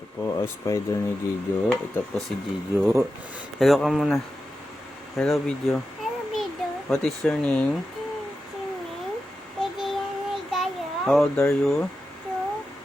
Ito po ang spider ni Gijo. Ito po si Gijo. Hello ka muna. Hello, Gijo. Hello, Bido. What is your name? How? How old are you?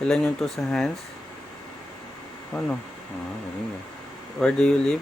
Ilan yung to sa hands? Ano? Galing ah. Where do you live?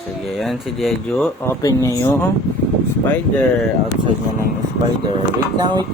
Sige, yan si Gijo. Open niya yung spider. Outside niya ng spider. Wait lang. Wait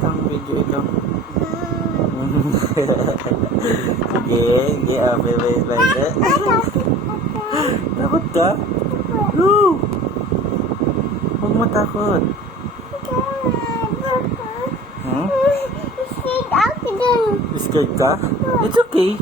lang, video ito. Sige, open ba yung spider? Takot ka? No! Huwag matakot. Hmm? Scared ka? It's okay.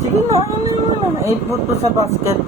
Sige na, ano na. Put po sa basket.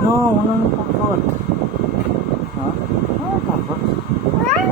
No, wala na takot. Takot.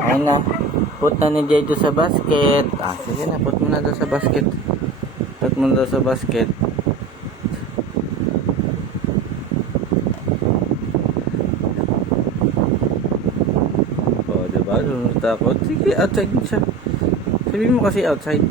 Ayun na. Put na ni Jay sa basket. Sige na, put mo na doon sa basket. Put mo na doon sa basket. Diba? Takot. Sige, outside siya. Sabihin mo kasi outside.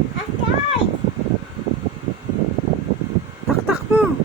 Tak mo.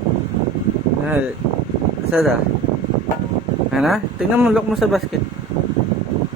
Sada. Ano? Tingnan mo, lock mo sa basket.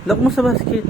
Lock mo sa basket.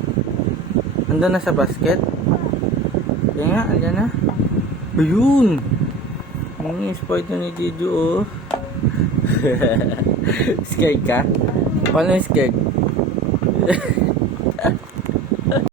Andun na sa basket. Kaya nga, andyan na. Ayun! Ang spider ni Gijo, oh. Scared ka? Paano scared?